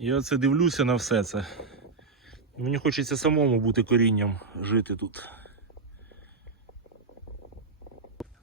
Я оце дивлюся на все це. Мені хочеться самому бути корінням, жити тут.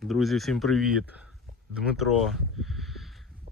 Друзі, всім привіт! Дмитро,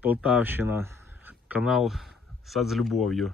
Полтавщина, канал Сад з любов'ю.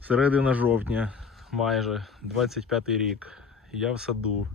Середина жовтня, майже 25-й рік. Я в саду.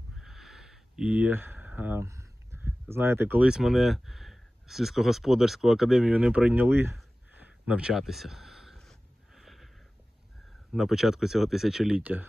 І знаєте, колись мене в сільськогосподарську академію не прийняли навчатися на початку цього тисячоліття.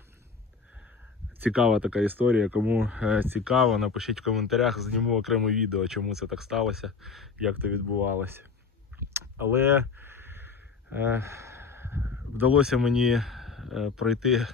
Цікава така історія. Кому цікаво, напишіть в коментарях, зніму окреме відео, чому це так сталося, як то відбувалося. Але вдалося мені пройти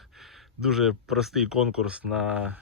дуже простий конкурс на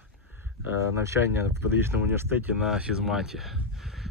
навчання в педагогічному університеті на фізматі.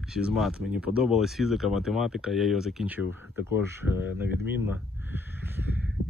Фізмат мені подобалась, фізика, математика, я його закінчив також на відмінно.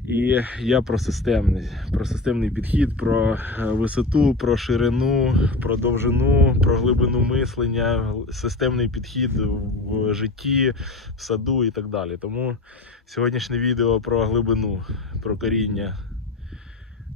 І я про системний підхід, про висоту, про ширину, про довжину, про глибину мислення, системний підхід в житті, в саду і так далі. Тому сьогоднішнє відео про глибину, про коріння,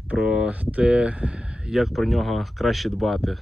про те, як про нього краще дбати,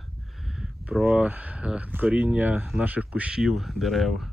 про коріння наших кущів, дерев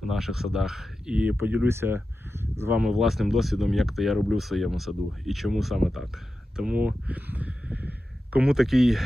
в наших садах. І поділюся з вами власним досвідом, як то я роблю в своєму саду і чому саме так. Тому, кому такий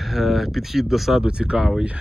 підхід до саду цікавий,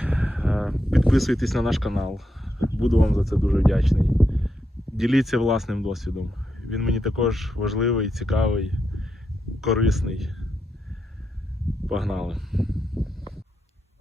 підписуйтесь на наш канал. Буду вам за це дуже вдячний. Діліться власним досвідом. Він мені також важливий, цікавий, корисний. Погнали!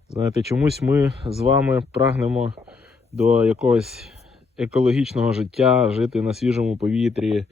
Знаєте, чомусь ми з вами прагнемо до якогось екологічного життя, жити на свіжому повітрі,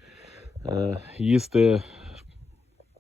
їсти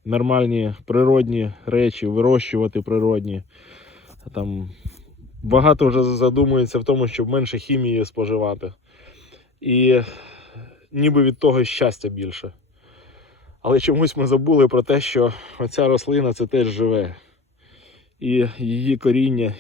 нормальні природні речі, вирощувати природні. Там багато вже задумується в тому, щоб менше хімії споживати. І ніби від того щастя більше. Але чомусь ми забули про те, що оця рослина це теж живе. І її коріння,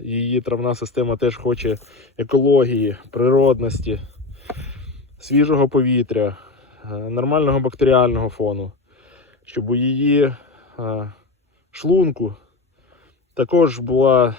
її травна система теж хоче екології, природності, свіжого повітря, нормального бактеріального фону. Щоб у її шлунку також була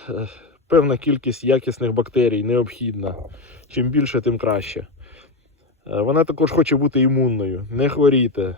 певна кількість якісних бактерій необхідна. Чим більше, тим краще. Вона також хоче бути імунною, не хворіти,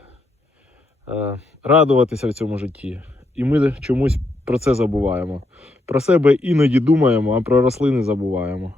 радуватися в цьому житті. І ми чомусь про це забуваємо. Про себе іноді думаємо, а про рослини забуваємо.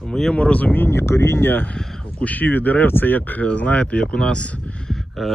В моєму розумінні коріння в кущів і дерев це як, знаєте, як у нас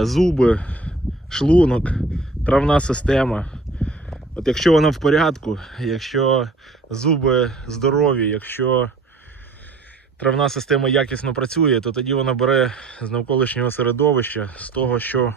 зуби, шлунок, травна система. От якщо вона в порядку, якщо зуби здорові, якщо травна система якісно працює, то тоді вона бере з навколишнього середовища, з того, що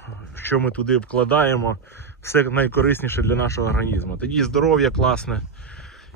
ми туди вкладаємо, все найкорисніше для нашого організму. Тоді і здоров'я класне,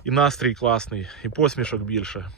і настрій класний, і посмішок більше.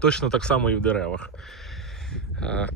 Точно так само і в деревах.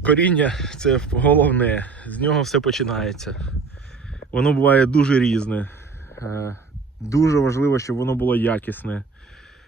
Коріння – це головне, з нього все починається. Воно буває дуже різне. Дуже важливо, щоб воно було якісне,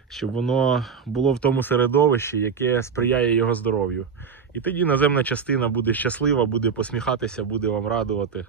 щоб воно було в тому середовищі, яке сприяє його здоров'ю. І тоді наземна частина буде щаслива, буде посміхатися, буде вам радувати.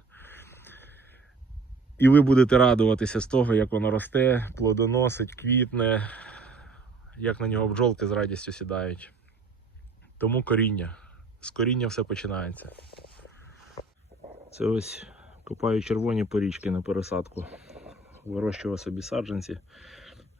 І ви будете радуватися з того, як воно росте, плодоносить, квітне, як на нього бджолки з радістю сідають. Тому коріння. З коріння все починається. Це ось копаю червоні порічки на пересадку. Вирощував собі саджанці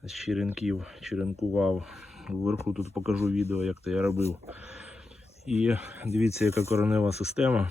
з черенків, черенкував. Вверху тут покажу відео, як то я робив. І дивіться, яка коренева система.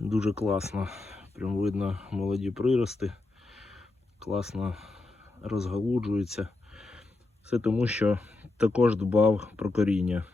Дуже класно. Прям видно молоді прирости. Класно розгалуджуються. Все тому, що також дбав про коріння.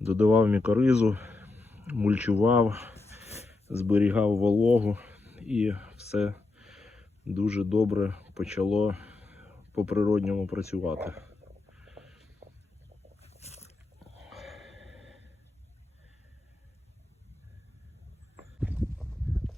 Додавав мікоризу, мульчував, зберігав вологу і все дуже добре почало по-природньому працювати.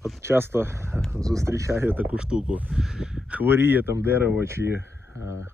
От часто зустрічаю таку штуку. Хворіє там дерево чи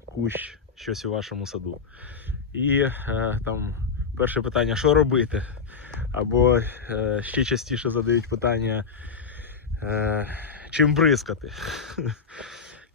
кущ, щось у вашому саду. І там перше питання, що робити? Або ще частіше задають питання, чим бризкати.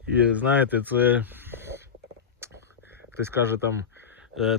І знаєте, це хтось каже там,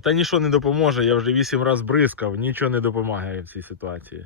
та нічого не допоможе, я вже 8 разів бризкав, нічого не допомагає в цій ситуації.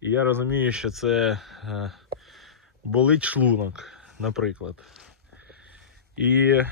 І я розумію, що це болить шлунок, наприклад. І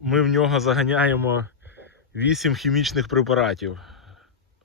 ми в нього заганяємо 8 хімічних препаратів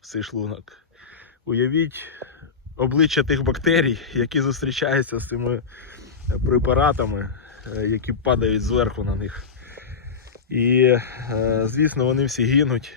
в цей шлунок. Уявіть обличчя тих бактерій, які зустрічаються з цими препаратами, які падають зверху на них. І, звісно, вони всі гинуть.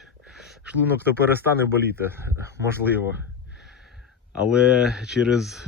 Шлунок то перестане боліти, можливо. Але через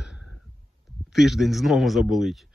тиждень знову заболить.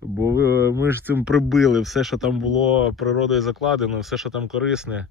Бо ми ж цим прибили все, що там було природою закладено, все, що там корисне,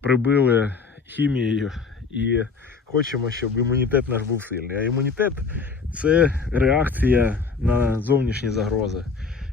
прибили хімією і хочемо, щоб імунітет наш був сильний. А імунітет – це реакція на зовнішні загрози.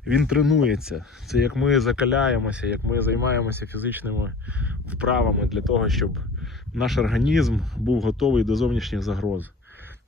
Він тренується. Це як ми закаляємося, як ми займаємося фізичними вправами для того, щоб наш організм був готовий до зовнішніх загроз.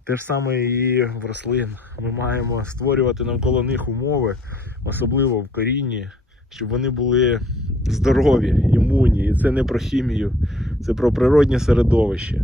Те ж саме і в рослин. Ми маємо створювати навколо них умови, особливо в корінні, щоб вони були здорові, імунні. І це не про хімію, це про природнє середовище.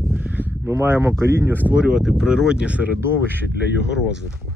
Ми маємо корінню створювати природнє середовище для його розвитку.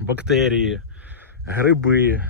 Бактерії, гриби,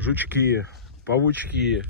жучки, павучки.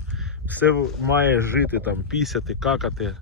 Все має жити там, пісяти, какати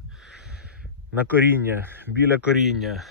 на коріння, біля коріння.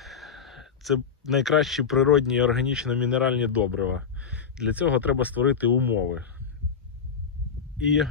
Це найкращі природні органічно-мінеральні добрива. Для цього треба створити умови. І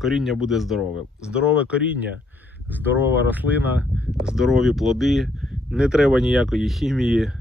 коріння буде здорове. Здорове коріння, здорова рослина, здорові плоди, не треба ніякої хімії,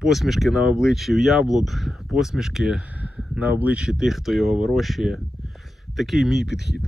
посмішки на обличчі яблук, посмішки на обличчі тих, хто його вирощує. Такий мій підхід.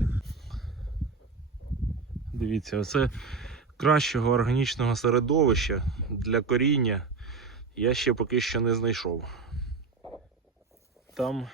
Дивіться, оце кращого органічного середовища для коріння я ще поки що не знайшов. Там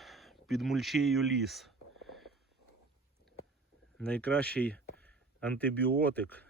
під мульчею ліс. Найкращий антибіотик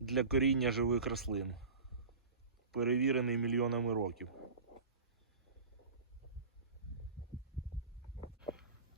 для коріння живих рослин. Перевірений мільйонами років.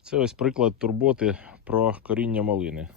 Це ось приклад турботи про коріння малини.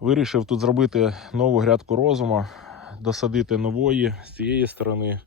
Вирішив тут зробити нову грядку розума, досадити нової з цієї сторони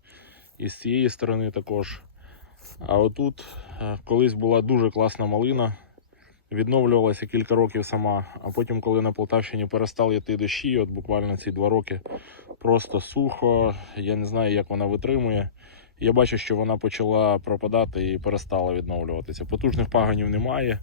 і з цієї сторони також. А отут колись була дуже класна малина, відновлювалася кілька років сама, а потім, коли на Полтавщині перестали йти дощі, от буквально ці 2 роки, просто сухо, я не знаю, як вона витримує. Я бачу, що вона почала пропадати і перестала відновлюватися. Потужних пагонів немає,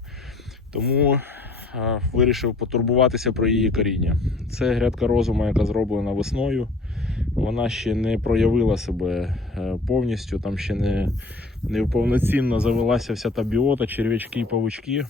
тому вирішив потурбуватися про її коріння. Це грядка розума, яка зроблена весною. Вона ще не проявила себе повністю, там ще не повноцінно завелася вся та біота, черв'ячки і павучки.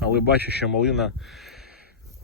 Але бачу, що малина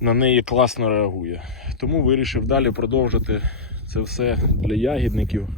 на неї класно реагує. Тому вирішив далі продовжити це все для ягідників.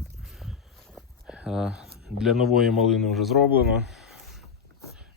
Для нової малини вже зроблено.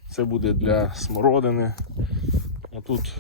Це буде для смородини. А тут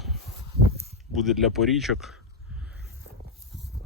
буде для порічок.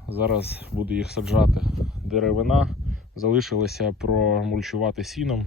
Зараз буду їх саджати. Деревина. Залишилося промульчувати сіном.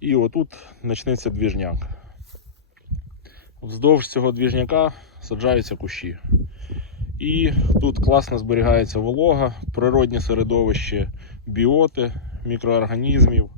І отут почнеться двіжняк. Вздовж цього двіжняка саджаються кущі. І тут класно зберігається волога, природнє середовище біоти, мікроорганізмів.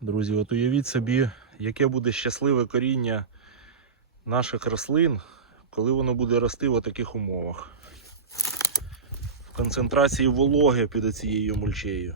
Друзі, от уявіть собі, яке буде щасливе коріння наших рослин, коли воно буде рости в таких умовах. В концентрації вологи під цією мульчею.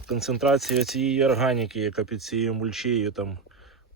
В концентрації цієї органіки, яка під цією мульчею там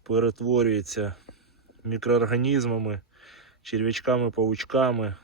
перетворюється мікроорганізмами, черв'ячками, павучками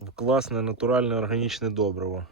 в класне натуральне органічне добриво.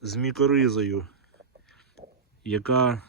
З мікоризою, яка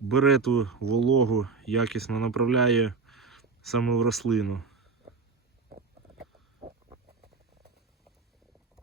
бере ту вологу, якісно направляє саме в рослину.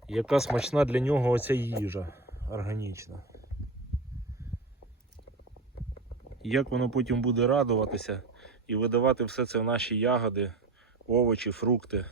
Яка смачна для нього оця їжа органічна. як воно потім буде радуватися і видавати все це в наші ягоди, овочі, фрукти.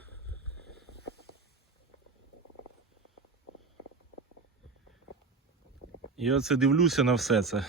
Я оце дивлюся на все це.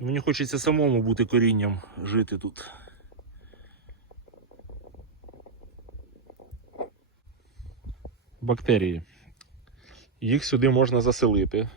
Мені хочеться самому бути корінням, жити тут. Бактерії. Їх сюди можна заселити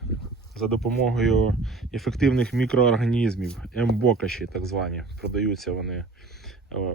за допомогою ефективних мікроорганізмів, ембокаші так звані. Продаються вони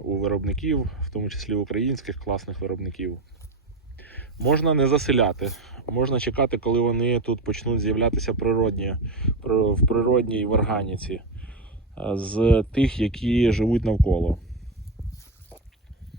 у виробників, в тому числі українських класних виробників. Можна не заселяти, можна чекати, коли вони тут почнуть з'являтися в природній в органіці з тих, які живуть навколо.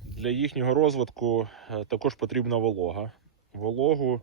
Для їхнього розвитку також потрібна волога. Вологу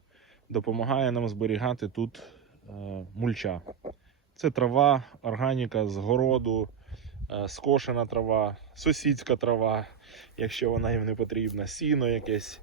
допомагає нам зберігати тут мульча. Це трава, органіка з городу, скошена трава, сусідська трава, якщо вона їм не потрібна, сіно якесь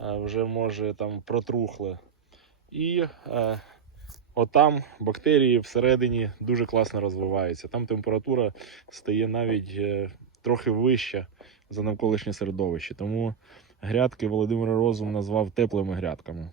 вже може там протрухле. І отам бактерії всередині дуже класно розвиваються. Там температура стає навіть трохи вища за навколишнє середовище. Тому грядки Володимир Розум назвав теплими грядками.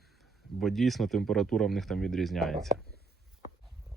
Бо дійсно температура в них там відрізняється.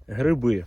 Гриби.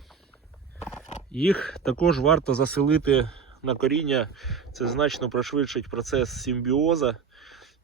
Їх також варто заселити на коріння. Це значно пришвидшить процес симбіозу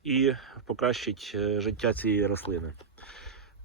і покращить життя цієї рослини.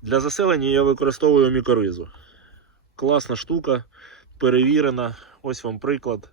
Для заселення я використовую мікоризу. Класна штука, перевірена. Ось вам приклад.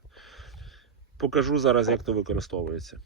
Покажу зараз, як це використовується.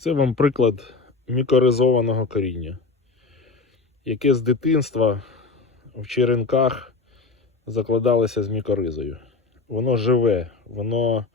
Це вам приклад мікоризованого коріння, яке з дитинства в черенках закладалося з мікоризою. Воно живе, воно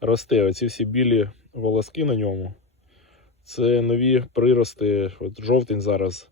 росте. Оці всі білі волоски на ньому – це нові прирости. От жовтень зараз,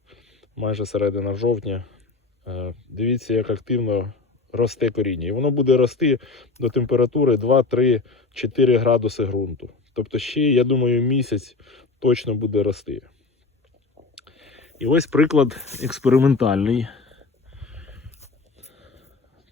майже середина жовтня. Дивіться, як активно росте коріння. І воно буде рости до температури 2, 3, 4 градуси ґрунту. Тобто ще, я думаю, місяць точно буде рости. І ось приклад експериментальний.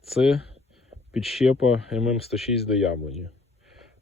Це підщепа ММ106 до яблуні.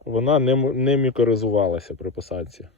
Вона не мікоризувалася при посадці.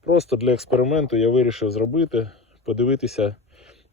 Просто для експерименту я вирішив зробити, подивитися,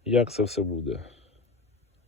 як це все буде.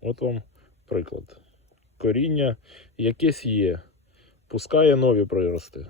От вам приклад. Коріння якесь є, пускає нові прирости.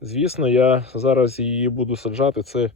Звісно, я зараз її буду саджати. Це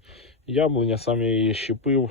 яблуня, сам я її щепив,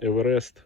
Еверест.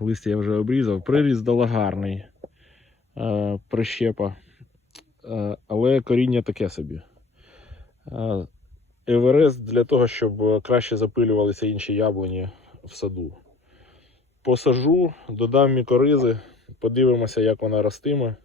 Листя я вже обрізав. Приріст дала гарний, прищепа. Але коріння таке собі. Еверест для того, щоб краще запилювалися інші яблуні в саду. Посажу, додам мікоризи, подивимося, як вона ростиме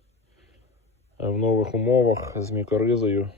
в нових умовах з мікоризою.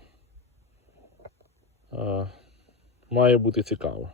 Має бути цікаво.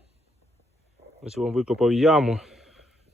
Ось вам викопав яму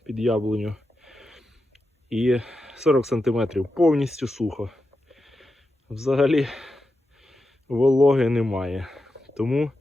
під яблуню і 40 см повністю сухо. Взагалі вологи немає, тому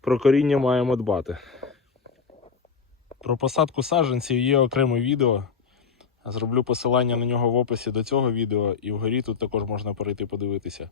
про коріння маємо дбати. Про посадку саджанців є окреме відео. Зроблю посилання на нього в описі до цього відео, і вгорі тут також можна перейти подивитися.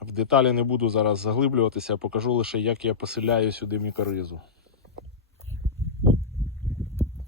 В деталі не буду зараз заглиблюватися, покажу лише, як я поселяю сюди мікоризу.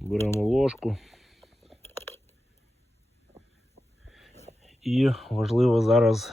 Беремо ложку. І важливо зараз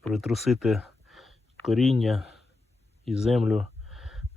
притрусити коріння і землю,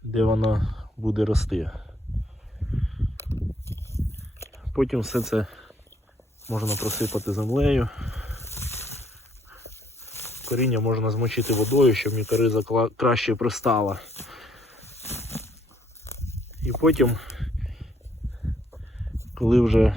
де воно буде рости. Потім все це можна просипати землею. Коріння можна змочити водою, щоб мікориза краще пристала. І потім, коли вже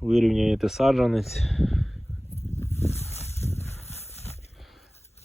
вирівняєте саджанець,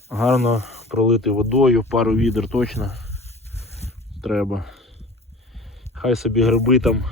гарно пролити водою, пару відер точно треба. Хай собі гриби там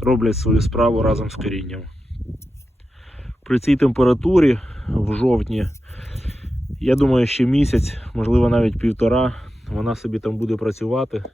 роблять свою справу разом з корінням. При цій температурі в жовтні, я думаю, ще місяць, можливо навіть 1,5, вона собі там буде працювати,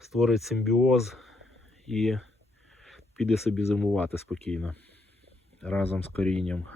створить симбіоз і піде собі зимувати спокійно. разом з корінням.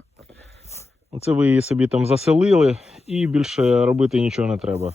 Оце ви її собі там заселили і більше робити нічого не треба.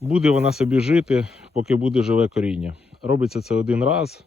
Буде вона собі жити, поки буде живе коріння. Робиться це один раз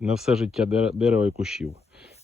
на все життя дерева і кущів.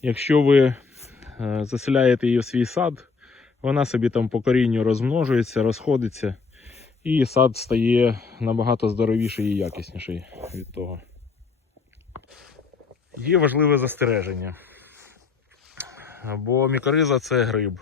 Якщо ви заселяєте її в свій сад, вона собі там по корінню розмножується, розходиться, і сад стає набагато здоровіший і якісніший від того. Є важливе застереження, бо мікориза – це гриб,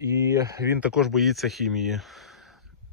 і він також боїться хімії.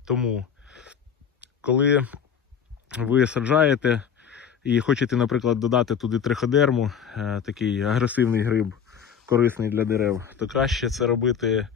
Тому, коли ви саджаєте і хочете, наприклад, додати туди триходерму, такий агресивний гриб, корисний для дерев, то краще це робити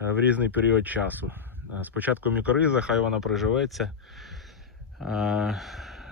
в різний період часу. Спочатку мікориза, хай вона приживеться,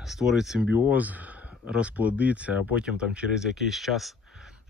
створить симбіоз, розплодиться, а потім там через якийсь час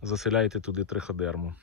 заселяйте туди триходерму.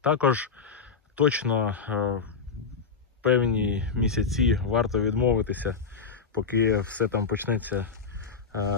Також точно певні місяці варто відмовитися, поки все там почнеться,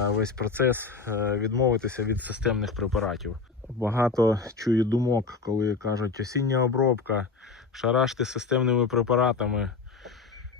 весь процес, відмовитися від системних препаратів. Багато чую думок, коли кажуть осіння обробка, шараште системними препаратами,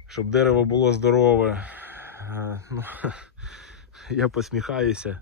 щоб дерево було здорове. Ну, я посміхаюся,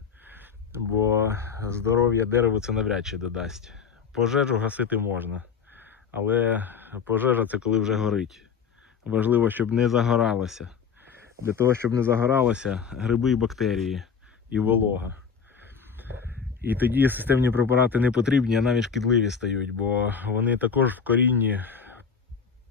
бо здоров'я дереву це навряд чи додасть. Пожежу гасити можна, але пожежа – це коли вже горить. Важливо, щоб не загоралося. Для того, щоб не загоралося, гриби і бактерії, і волога. І тоді системні препарати не потрібні, а навіть шкідливі стають, бо вони також в корінні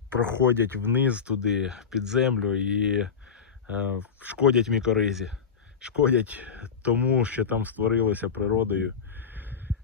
проходять вниз туди, під землю і шкодять мікоризі. Шкодять тому, що там створилося природою,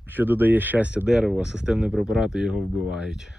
що додає щастя дереву, а системні препарати його вбивають.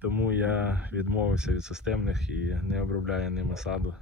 Тому я відмовився від системних і не обробляю ними саду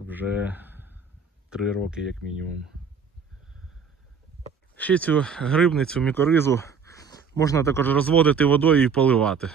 вже 3 роки як мінімум. Ще цю грибницю, мікоризу можна також розводити водою і поливати.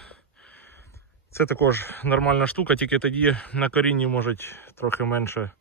Це також нормальна штука, тільки тоді на корінні можуть трохи менше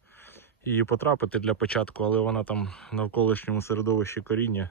її потрапити для початку, але вона там в навколишньому середовищі коріння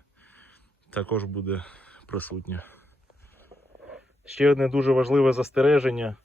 також буде присутня. Ще одне дуже важливе застереження.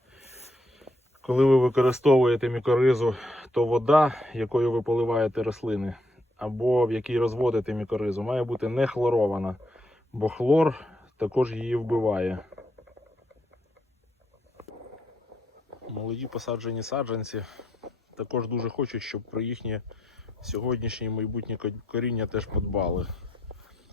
Коли ви використовуєте мікоризу, то вода, якою ви поливаєте рослини, або в якій розводите мікоризу, має бути не хлорована, бо хлор також її вбиває. Молоді посаджені саджанці також дуже хочуть, щоб про їхнє сьогоднішнє і майбутнє коріння теж подбали.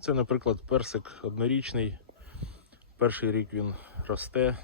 Це, наприклад, персик однорічний. Перший рік він росте,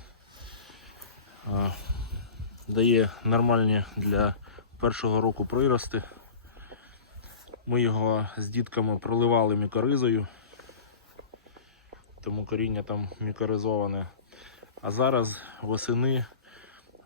дає нормальні для першого року прирости. Ми його з дітками проливали мікоризою, тому коріння там мікоризоване. А зараз восени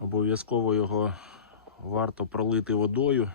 обов'язково його варто пролити водою.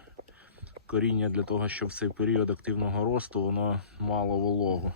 Коріння для того, щоб в цей період активного росту воно мало вологу.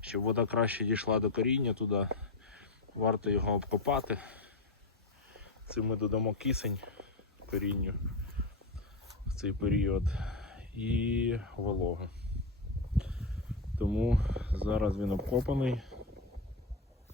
Щоб вода краще дійшла до коріння туди, варто його обкопати. Цим ми додамо кисень корінню в цей період і вологу. Тому зараз він обкопаний,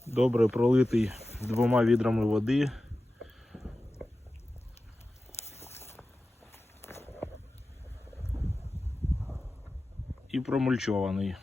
добре пролитий 2 відрами води. І промульчований.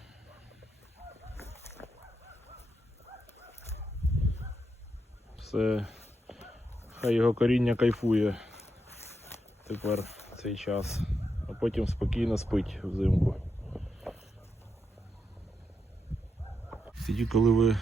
Все, хай його коріння кайфує тепер цей час, а потім спокійно спить взимку. Тоді, коли ви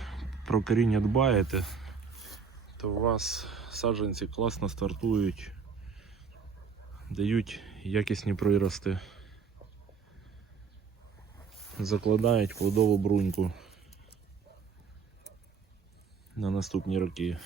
про коріння дбаєте, то у вас саджанці класно стартують, дають якісні прирости, закладають плодову бруньку на наступні роки.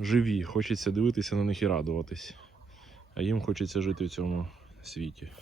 Живі, хочеться дивитися на них і радуватись, а їм хочеться жити в цьому світі.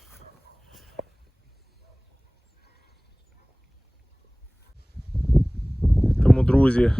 Тому, друзі,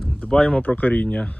дбаємо про коріння,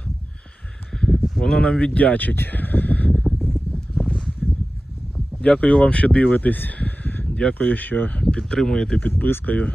воно нам віддячить. Дякую вам, що дивитесь. Дякую, що підтримуєте підпискою,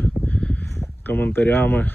коментарями.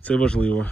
Це важливо.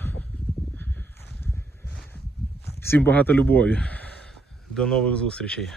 Всім багато любові. До нових зустрічей.